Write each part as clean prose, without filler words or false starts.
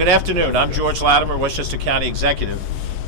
Good afternoon. I'm George Latimer, Westchester County Executive,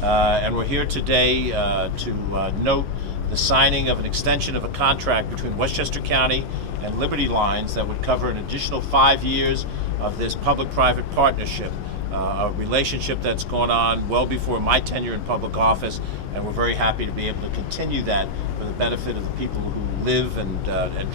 and we're here today to note the signing of an extension of a contract between Westchester County and Liberty Lines that would cover an additional 5 years of this public-private partnership, a relationship that's gone on well before my tenure in public office, and we're very happy to be able to continue that for the benefit of the people who live and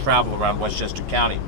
travel around Westchester County.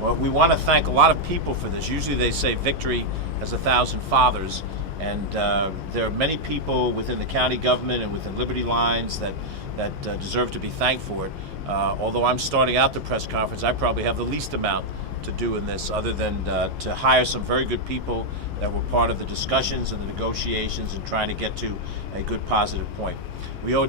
Well, we want to thank a lot of people for this. Usually they say victory has 1,000 fathers, and there are many people within the county government and within Liberty Lines that deserve to be thanked for it. Although I'm starting out the press conference, I probably have the least amount to do in this, other than to hire some very good people that were part of the discussions and the negotiations and trying to get to a good positive point. We owe a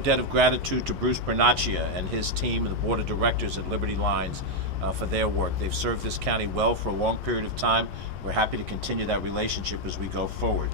debt of gratitude to Bruce Bernaccia and his team and the board of directors at Liberty Lines for their work. They've served this county well for a long period of time. We're happy to continue that relationship as we go forward.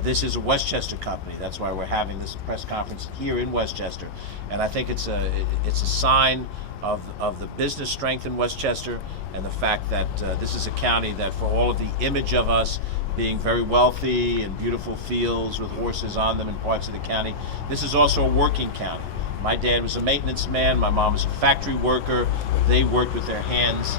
This is a Westchester company. That's why we're having this press conference here in Westchester. And I think it's a sign of the business strength in Westchester, and the fact that this is a county that, for all of the image of us being very wealthy and beautiful fields with horses on them in parts of the county, this is also a working county. My dad was a maintenance man, my mom was a factory worker. They worked with their hands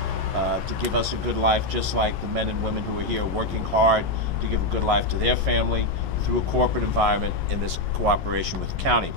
to give us a good life, just like the men and women who are here working hard to give a good life to their family through a corporate environment in this cooperation with the county.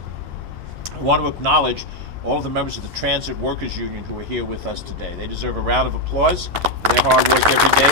I want to acknowledge all of the members of the Transit Workers Union who are here with us today. They deserve a round of applause for their hard work every day.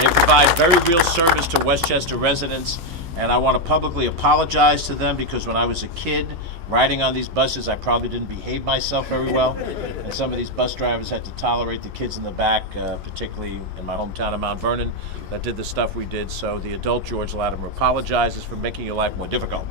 They provide very real service to Westchester residents, and I want to publicly apologize to them, because when I was a kid riding on these buses, I probably didn't behave myself very well, and some of these bus drivers had to tolerate the kids in the back, particularly in my hometown of Mount Vernon, that did the stuff we did. So the adult George Latimer apologizes for making your life more difficult.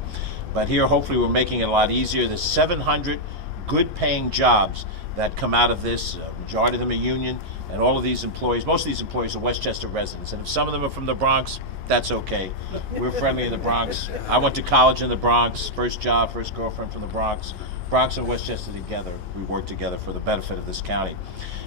But here, hopefully, we're making it a lot easier. There's 700 good-paying jobs that come out of this. Majority of them are union, and all of these employees, most of these employees are Westchester residents. And if some of them are from the Bronx, that's okay. We're friendly in the Bronx. I went to college in the Bronx. First job, first girlfriend from the Bronx. Bronx and Westchester together. We work together for the benefit of this county.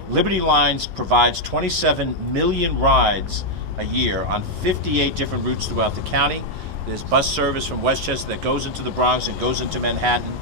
Liberty Lines provides 27 million rides a year on 58 different routes throughout the county. There's bus service from Westchester that goes into the Bronx and goes into Manhattan.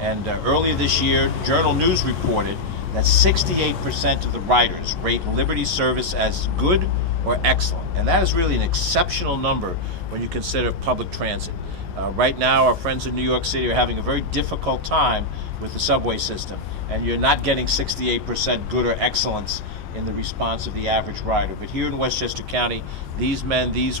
And earlier this year, Journal News reported that 68% of the riders rate Liberty service as good or excellent. And that is really an exceptional number when you consider public transit. Right now, our friends in New York City are having a very difficult time with the subway system, and you're not getting 68% good or excellence in the response of the average rider. But here in Westchester County, these men, these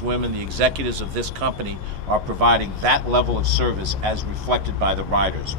women, the executives of this company are providing that level of service as reflected by the riders.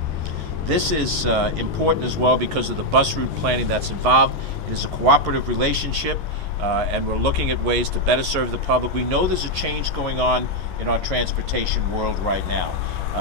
This is important as well because of the bus route planning that's involved. It is a cooperative relationship, and we're looking at ways to better serve the public. We know there's a change going on in our transportation world right now.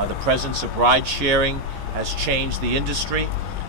The presence of ride sharing has changed the industry,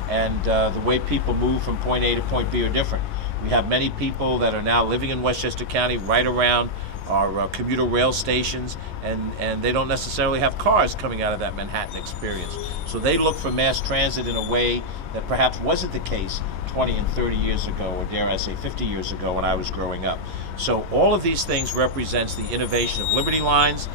and the way people move from point A to point B are different. We have many people that are now living in Westchester County right around our commuter rail stations, and they don't necessarily have cars coming out of that Manhattan experience. So they look for mass transit in a way that perhaps wasn't the case 20 and 30 years ago, or dare I say 50 years ago when I was growing up. So all of these things represents the innovation of Liberty Lines,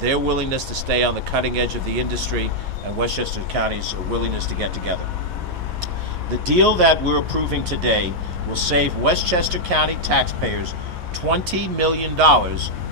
their willingness to stay on the cutting edge of the industry, and Westchester County's willingness to get together. The deal that we're approving today will save Westchester County taxpayers $20 million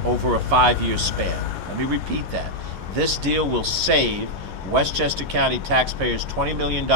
over a 5-year span. Let me repeat that. This deal will save Westchester County taxpayers $20 million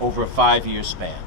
over a 5-year span.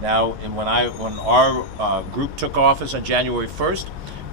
Now, when our group took office on January 1st,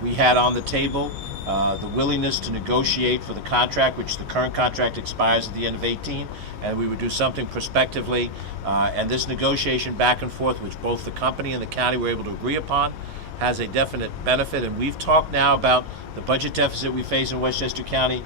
we had on the table the willingness to negotiate for the contract, which the current contract expires at the end of 2018, and we would do something prospectively. And this negotiation back and forth, which both the company and the county were able to agree upon, has a definite benefit. And we've talked now about the budget deficit we face in Westchester County.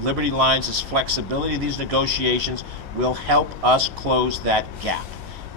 Liberty Lines' flexibility in these negotiations will help us close that gap.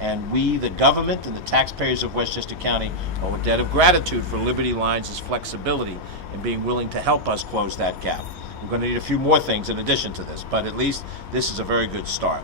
And we, the government and the taxpayers of Westchester County, owe a debt of gratitude for Liberty Lines' flexibility in being willing to help us close that gap. We're going to need a few more things in addition to this, but at least this is a very good start.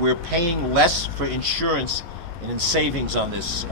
We're paying less for insurance and in savings on this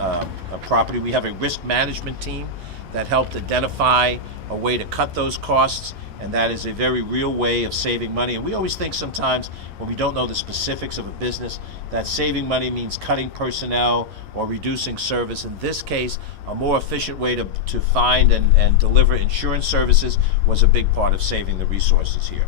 property. We have a risk management team that helped identify a way to cut those costs, and that is a very real way of saving money. And we always think sometimes when we don't know the specifics of a business that saving money means cutting personnel or reducing service. In this case, a more efficient way to find and deliver insurance services was a big part of saving the resources here.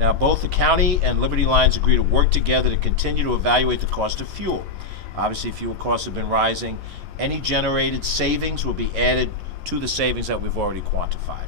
Now, both the county and Liberty Lines agree to work together to continue to evaluate the cost of fuel. Obviously, fuel costs have been rising. Any generated savings will be added to the savings that we've already quantified.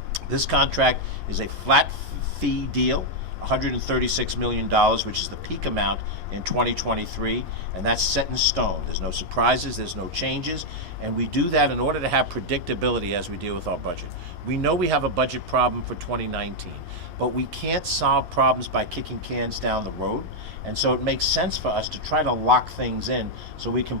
This contract is a flat fee deal, $136 million, which is the peak amount in 2023, and that's set in stone. There's no surprises, there's no changes, and we do that in order to have predictability as we deal with our budget. We know we have a budget problem for 2019, but we can't solve problems by kicking cans down the road, and so it makes sense for us to try to lock things in so we can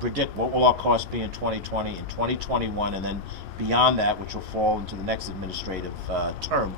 predict what will our costs be in 2020 and 2021, and then beyond that, which will fall into the next administrative term,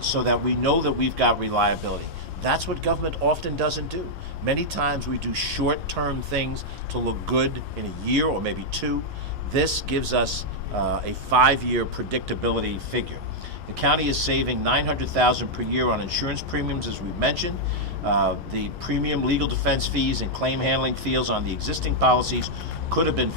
so that we know that we've got reliability. That's what government often doesn't do. Many times we do short-term things to look good in a year or maybe two. This gives us a 5-year predictability figure. The county is saving $900,000 per year on insurance premiums, as we mentioned. The premium legal defense fees and claim handling fees on the existing policies could have been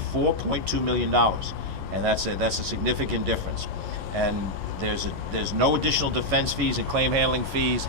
$4.2 million, and that's a significant difference. And there's no additional defense fees and claim handling fees.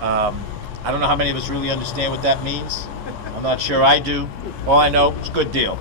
I don't know how many of us really understand what that means. I'm not sure I do. All I know, it's a good deal.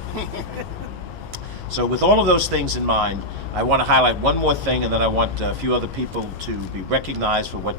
So with all of those things in mind, I want to highlight one more thing, and then I want a few other people to be recognized for what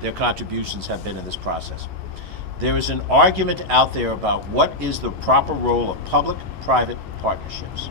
their contributions have been in this process. There is an argument out there about what is the proper role of public-private partnerships.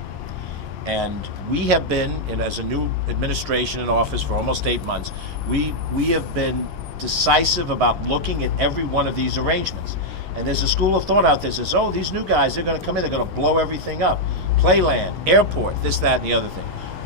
And we have been, and as a new administration in office for almost 8 months, we have been decisive about looking at every one of these arrangements. And there's a school of thought out there that says, oh, these new guys, they're going to come in, they're going to blow everything up. Playland, airport, this, that, and the other thing.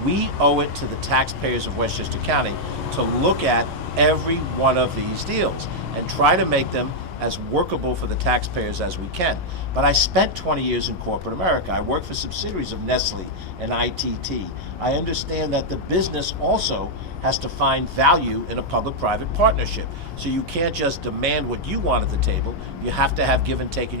We owe it to the taxpayers of Westchester County to look at every one of these deals and try to make them as workable for the taxpayers as we can. But I spent 20 years in corporate America. I worked for subsidiaries of Nestle and ITT. I understand that the business also has to find value in a public-private partnership. So you can't just demand what you want at the table. You have to have give and take, and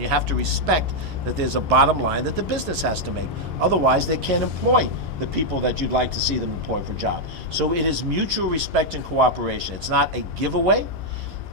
you have to respect that there's a bottom line that the business has to make. Otherwise, they can't employ the people that you'd like to see them employ for jobs. So it is mutual respect and cooperation. It's not a giveaway.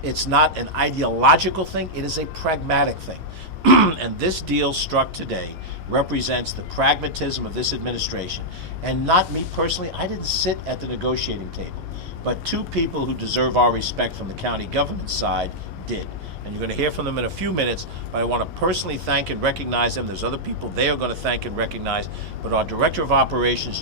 It's not an ideological thing. It is a pragmatic thing. And this deal struck today represents the pragmatism of this administration. And not me personally. I didn't sit at the negotiating table. But two people who deserve our respect from the county government side did. And you're going to hear from them in a few minutes, but I want to personally thank and recognize them. There's other people they are going to thank and recognize, but our Director of Operations,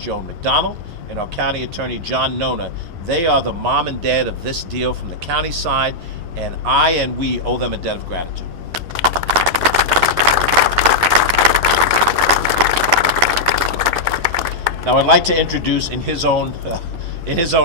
Joan McDonald, and our County Attorney, John Nona, they are the mom and dad of this deal from the county side, and I and we owe them a debt of gratitude. Now I'd like to introduce in his own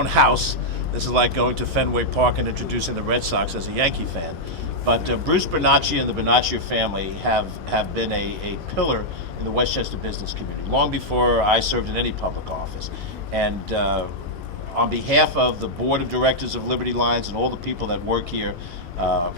house, this is like going to Fenway Park and introducing the Red Sox as a Yankee fan. But Bruce Bernaccia and the Bernaccia family have been a pillar in the Westchester business community, long before I served in any public office. And on behalf of the Board of Directors of Liberty Lines and all the people that work here,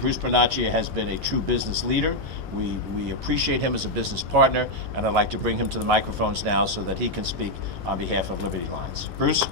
Bruce Bernaccia has been a true business leader. We appreciate him as a business partner, and I'd like to bring him to the microphones now so that he can speak on behalf of Liberty Lines. Bruce?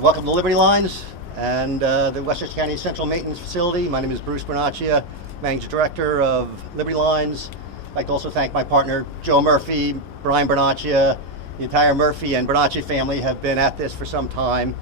Welcome to Liberty Lines and the Westchester County Central Maintenance Facility. My name is Bruce Bernaccia, Managing Director of Liberty Lines. I'd like to also thank my partner, Joe Murphy, Brian Bernaccia. The entire Murphy and Bernaccia family have been at this for some time,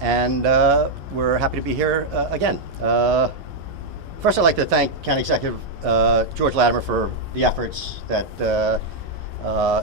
and we're happy to be here again. First, I'd like to thank County Executive George Latimer for the efforts that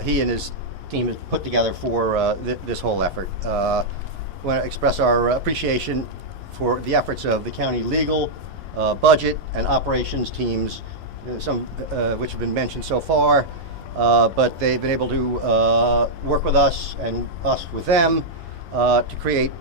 he and his team has put together for this whole effort. I want to express our appreciation for the efforts of the county legal, budget, and operations teams, some which have been mentioned so far, but they've been able to work with us and us with them to create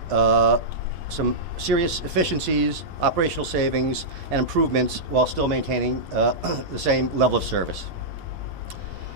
some serious efficiencies, operational savings, and improvements while still maintaining the same level of service.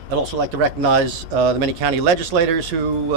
I'd also like to recognize the many county legislators who,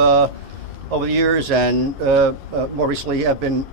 over the years and more recently, have been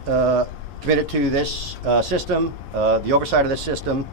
committed to this system, the oversight of this system,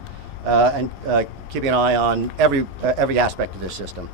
and keeping an eye on every aspect of this system.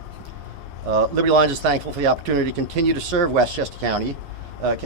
Liberty Lines is thankful for the opportunity to continue to serve Westchester County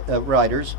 riders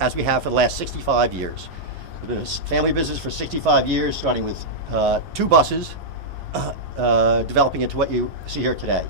as we have for the last 65 years. We've been a family business for 65 years, starting with 2 buses, developing into what you see here today.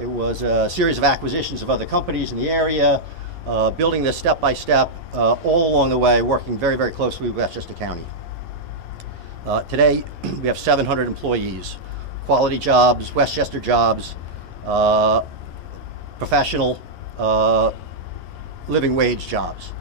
It was a series of acquisitions of other companies in the area, building this step by step, all along the way, working very, very closely with Westchester County. Today, we have 700 employees, quality jobs, Westchester jobs, professional, living wage jobs.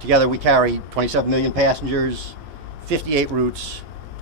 Together we carry 27 million passengers, 58 routes,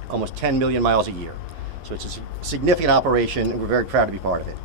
almost 10 million miles a year. So it's a significant operation, and we're very proud to be part of it.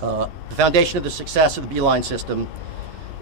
The foundation of the success of the B-Line system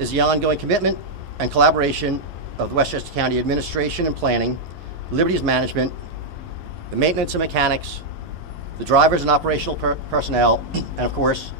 is the ongoing commitment and collaboration of the Westchester County Administration and Planning, Liberty's management, the maintenance and mechanics, the drivers and operational personnel, and of course,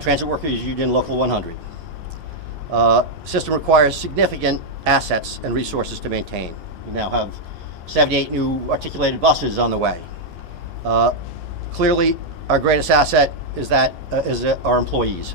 Transit Workers Union Local 100. The system requires significant assets and resources to maintain. We now have 78 new articulated buses on the way. Clearly, our greatest asset is our employees.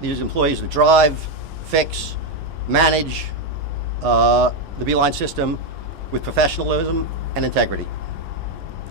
These employees that drive, fix, manage the B-Line system with professionalism and integrity.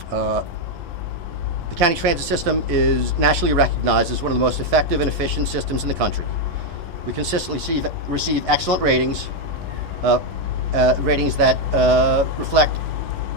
The county transit system is nationally recognized as one of the most effective and efficient systems in the country. We consistently receive excellent ratings, ratings that reflect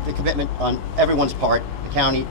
the commitment on everyone's part, the county,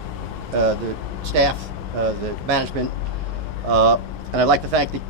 the staff, the management, and I'd like to thank the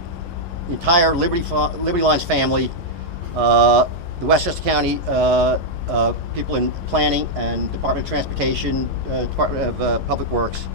entire Liberty Lines family, the Westchester County people in planning and Department of Transportation, Department of Public Works,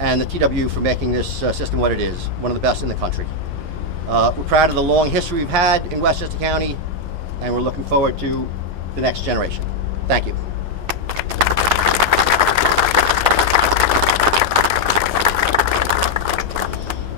and the TW for making this system what it is, one of the best in the country. We're proud of the long history we've had in Westchester County, and we're looking forward to the next generation. Thank you.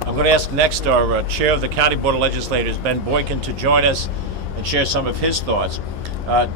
I'm going to ask next our Chair of the County Board of Legislators, Ben Boykin, to join us and share some of his thoughts.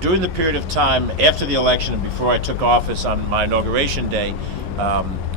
During the period of time after the election and before I took office on my inauguration day,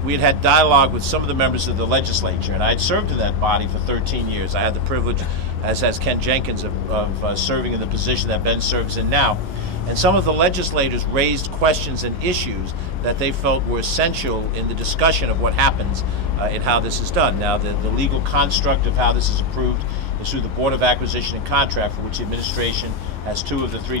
we had dialogue with some of the members of the legislature, and I had served in that body for 13 years. I had the privilege, as has Ken Jenkins, of serving in the position that Ben serves in now. And some of the legislators raised questions and issues that they felt were essential in the discussion of what happens in how this is done. Now, the legal construct of how this is approved is through the Board of Acquisition and Contract, for which the administration has 2 of the 3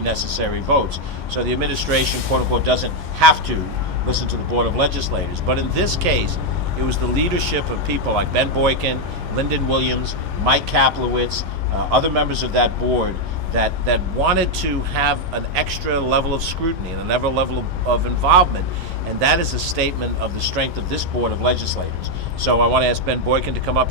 necessary votes. So the administration, quote unquote, doesn't have to listen to the Board of Legislators. But in this case, it was the leadership of people like Ben Boykin, Lyndon Williams, Mike Kaplowitz, other members of that board that wanted to have an extra level of scrutiny and another level of involvement. And that is a statement of the strength of this Board of Legislators. So I want to ask Ben Boykin to come up,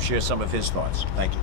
share some of his thoughts. Thank you.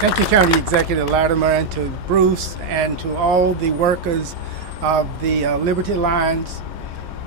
Thank you, County Executive Latimer, and to Bruce and to all the workers of the Liberty Lines.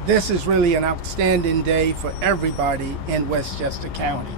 This is really an outstanding day for everybody in Westchester County.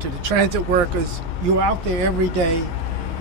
To the transit workers, you're out there every day.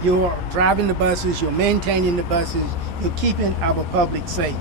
You're driving the buses, you're maintaining the buses, you're keeping our public safe.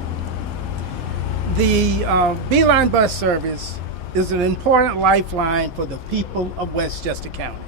The B-Line bus service is an important lifeline for the people of Westchester County.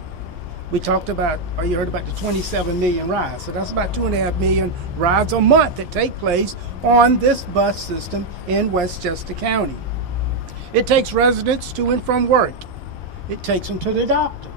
We talked about, or you heard about the 27 million rides. So that's about 2.5 million rides a month that take place on this bus system in Westchester County. It takes residents to and from work. It takes them to the doctor,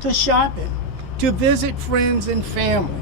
to shopping, to visit friends and family.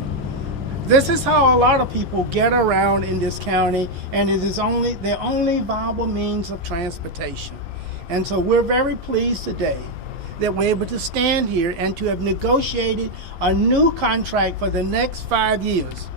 This is how a lot of people get around in this county, and it is their only viable means of transportation. And so we're very pleased today that we're able to stand here and to have negotiated a new contract for the next 5 years.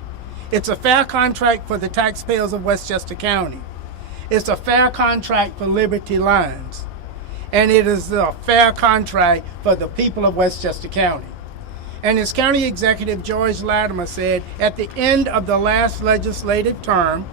It's a fair contract for the taxpayers of Westchester County. It's a fair contract for Liberty Lines. and it is a fair contract for the people of Westchester County. And as County Executive George Latimer said, at the end of the last legislative term,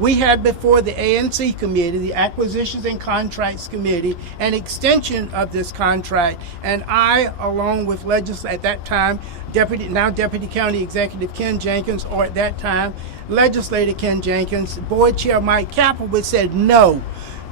we had before the ANC committee, the Acquisitions and Contracts Committee, an extension of this contract. And I, along with at that time, now Deputy County Executive Ken Jenkins, or at that time, Legislator Ken Jenkins, Board Chair Mike Kaplowitz said, no,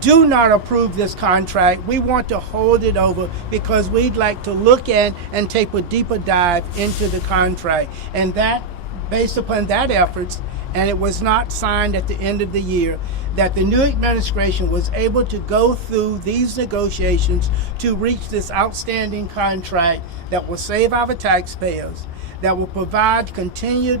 do not approve this contract. We want to hold it over because we'd like to look at and take a deeper dive into the contract. And that, based upon that efforts, and it was not signed at the end of the year, that the new administration was able to go through these negotiations to reach this outstanding contract that will save our taxpayers, that will provide continued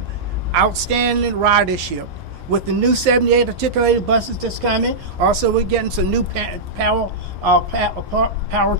outstanding ridership. With the new 78 articulated buses that's coming, also we're getting some new power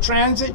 transit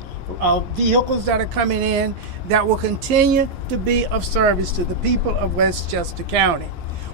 vehicles that are coming in that will continue to be of service to the people of Westchester County.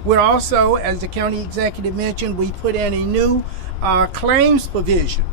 We're also, as the county executive mentioned, we put in a new claims provision.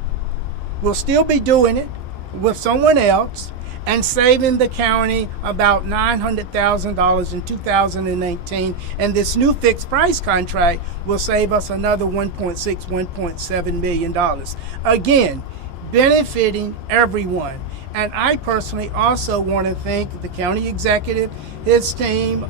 We'll still be doing it with someone else and saving the county about $900,000 in 2018. And this new fixed price contract will save us another $1.7 million. Again, benefiting everyone. And I personally also want to thank the county executive, his team,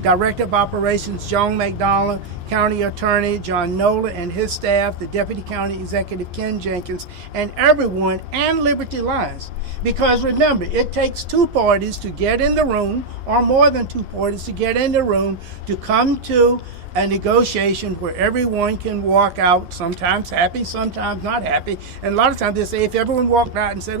Director of Operations Joan McDonald, County Attorney John Nolan and his staff, the Deputy County Executive Ken Jenkins, and everyone, and Liberty Lines. Because remember, it takes two parties to get in the room, or more than two parties to get in the room, to come to a negotiation where everyone can walk out, sometimes happy, sometimes not happy. And a lot of times they say, if everyone walked out and said,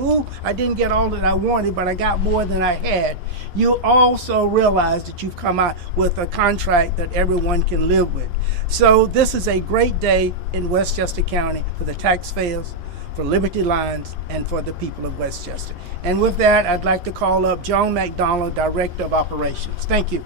ooh, I didn't get all that I wanted, but I got more than I had, you also realize that you've come out with a contract that everyone can live with. So this is a great day in Westchester County for the taxpayers, for Liberty Lines, and for the people of Westchester. And with that, I'd like to call up Joan McDonald, Director of Operations. Thank you.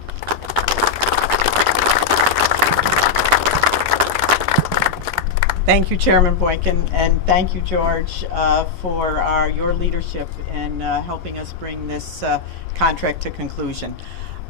Thank you, Chairman Boykin, and thank you, George, for your leadership in helping us bring this contract to conclusion.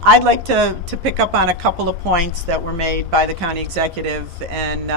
I'd like to pick up on a couple of points that were made by the county executive and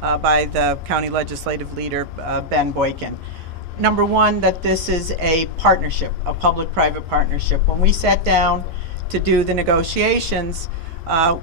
by the county legislative leader, Ben Boykin. Number one, that this is a partnership, a public-private partnership. When we sat down to do the negotiations,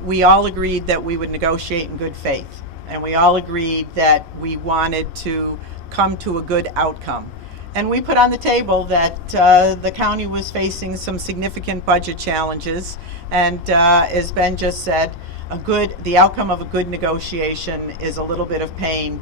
we all agreed that we would negotiate in good faith. And we all agreed that we wanted to come to a good outcome. And we put on the table that the county was facing some significant budget challenges. And as Ben just said, the outcome of a good negotiation is a little bit of pain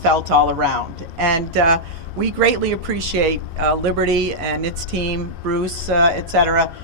felt all around. And we greatly appreciate Liberty and its team, Bruce, et cetera,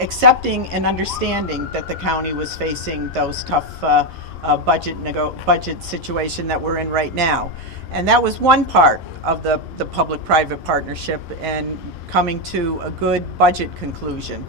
accepting and understanding that the county was facing those tough budget situation that we're in right now. And that was one part of the public-private partnership and coming to a good budget conclusion,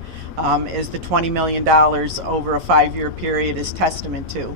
is the $20 million over a 5-year period is testament to.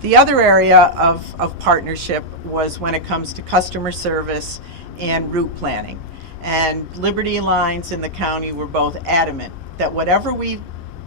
The other area of partnership was when it comes to customer service and route planning. And Liberty Lines in the county were both adamant that whatever we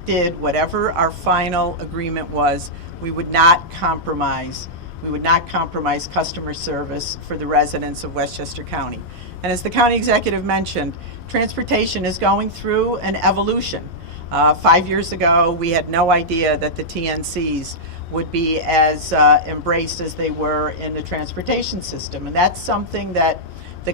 did, whatever our final agreement was, we would not compromise. We would not compromise customer service for the residents of Westchester County. And as the county executive mentioned, transportation is going through an evolution. 5 years ago, we had no idea that the TNCs would be as embraced as they were in the transportation system. And that's something that the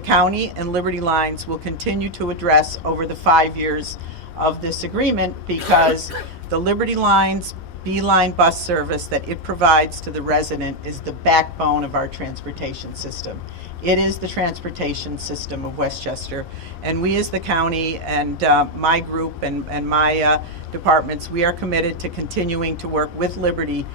county and Liberty Lines will continue to address over the 5 years of this agreement, because the Liberty Lines B-Line bus service that it provides to the resident is the backbone of our transportation system. It is the transportation system of Westchester, and we as the county and my group and my departments, we are committed to continuing to work with Liberty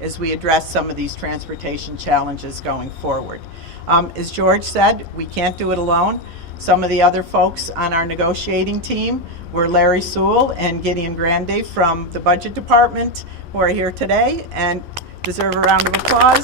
as we address some of these transportation challenges going forward. As George said, we can't do it alone. Some of the other folks on our negotiating team were Larry Sewell and Gideon Grande from the budget department, who are here today and deserve a round of applause.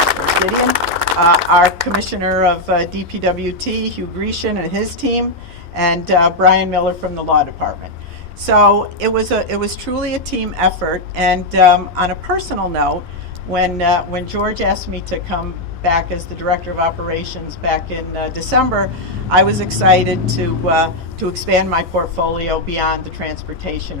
There's Gideon. our Commissioner of DPWT, Hugh Grecian, and his team, and Brian Miller from the Law Department. So it was truly a team effort. And on a personal note, when George asked me to come back as the Director of Operations back in December, I was excited to expand my portfolio beyond the transportation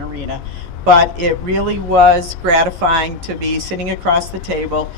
arena. But it really was gratifying to be sitting across the table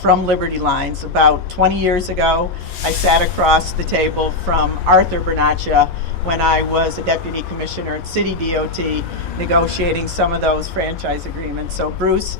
from Liberty Lines. About 20 years ago, I sat across the table from Arthur Bernaccia when I was a Deputy Commissioner at City DOT negotiating some of those franchise agreements. So Bruce,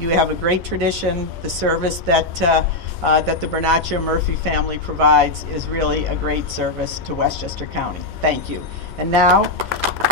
you have a great tradition. The service that the Bernaccia Murphy family provides is really a great service to Westchester County. Thank you. And now,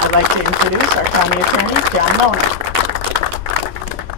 I'd like to introduce our County Attorney, John Mona.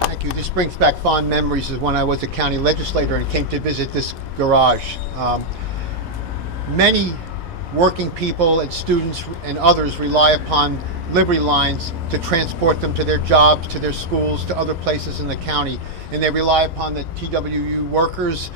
Thank you. This brings back fond memories of when I was a county legislator and came to visit this garage. Many working people and students and others rely upon Liberty Lines to transport them to their jobs, to their schools, to other places in the county. And they rely upon the TWU workers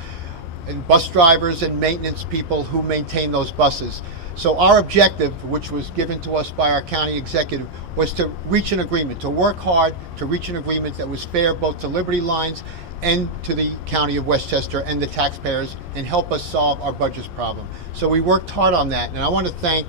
and bus drivers and maintenance people who maintain those buses. So our objective, which was given to us by our county executive, was to reach an agreement, to work hard to reach an agreement that was fair both to Liberty Lines and to the county of Westchester and the taxpayers, and help us solve our budget problem. So we worked hard on that, and I want to thank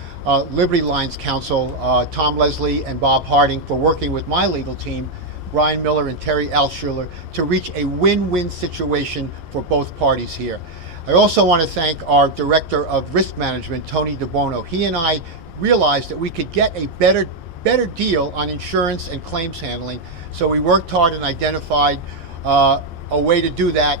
Liberty Lines Counsel, Tom Leslie and Bob Harding, for working with my legal team, Brian Miller and Terry Altschuler, to reach a win-win situation for both parties here. I also want to thank our Director of Risk Management, Tony DeBono. He and I realized that we could get a better deal on insurance and claims handling, so we worked hard and identified a way to do that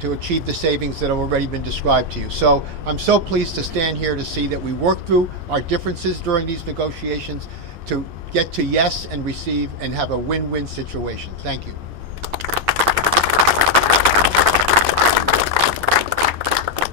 to achieve the savings that have already been described to you. So I'm so pleased to stand here to see that we worked through our differences during these negotiations to get to yes and receive and have a win-win situation. Thank you.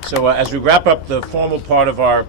So as we wrap up the formal part of our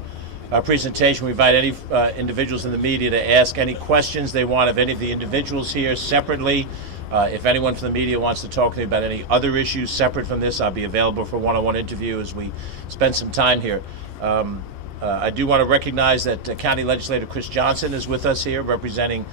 presentation, we invite any individuals in the media to ask any questions they want of any of the individuals here separately. If anyone from the media wants to talk to me about any other issues separate from this, I'll be available for a one-on-one interview as we spend some time here. I do want to recognize that County Legislator Chris Johnson is with us here representing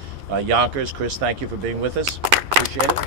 Yonkers. Chris, thank you for being with us. Appreciate it.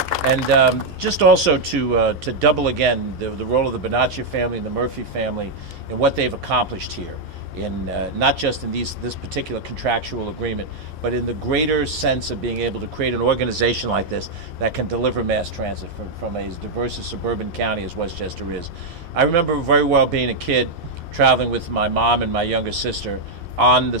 And just also to double again the role of the Bernaccia family and the Murphy family and what they've accomplished here, in not just in this particular contractual agreement, but in the greater sense of being able to create an organization like this that can deliver mass transit from as diverse a suburban county as Westchester is. I remember very well being a kid traveling with my mom and my younger sister on the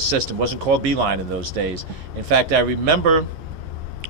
system. It wasn't called Beeline in those days. In fact, I remember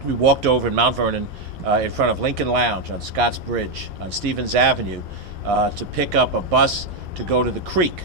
we walked over in Mount Vernon in front of Lincoln Lounge on Scotts Bridge on Stevens Avenue to pick up a bus to go to the creek,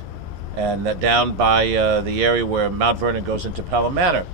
and down by the area where Mount Vernon goes into Pelham Manor.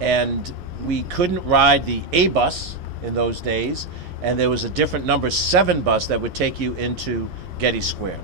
And we couldn't ride the A bus in those days, and there was a different number 7 bus that would take you into Getty Square.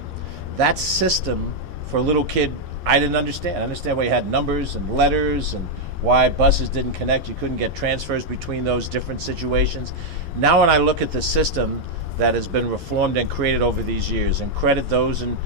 That system, for a little kid, I didn't understand. I understand why you had numbers and letters and why buses didn't connect. You couldn't get transfers between those different situations. Now when I look at the system that has been reformed and created over these years, and credit those in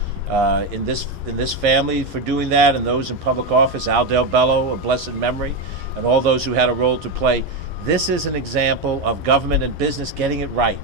this family for doing that, and those in public office, Al Del Bello, of blessed memory, and all those who had a role to play. This is an example of government and business getting it right,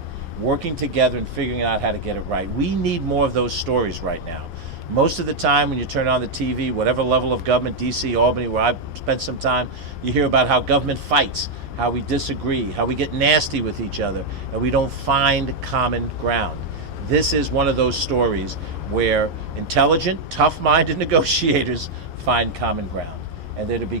working together and figuring out how to get it right. We need more of those stories right now. Most of the time when you turn on the TV, whatever level of government, DC, Albany, where I've spent some time, you hear about how government fights, how we disagree, how we get nasty with each other, and we don't find common ground. This is one of those stories where intelligent, tough-minded negotiators find common ground, and they're to be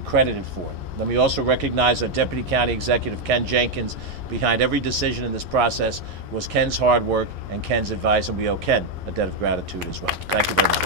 credited for it. Let me also recognize our Deputy County Executive, Ken Jenkins. Behind every decision in this process was Ken's hard work and Ken's advice, and we owe Ken a debt of gratitude as well. Thank you very much.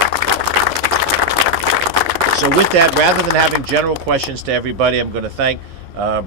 So with that, rather than having general questions to everybody, I'm going to thank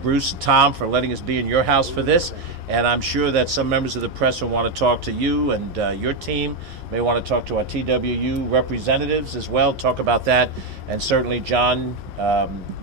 Bruce and Tom for letting us be in your house for this, and I'm sure that some members of the press will want to talk to you and your team, may want to talk to our TWU representatives as well, talk about that, and certainly John,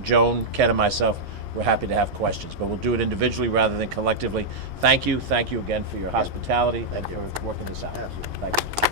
Joan, Ken, and myself we're happy to have questions. But we'll do it individually rather than collectively. Thank you again for your hospitality and for working this out. Absolutely. Thank you.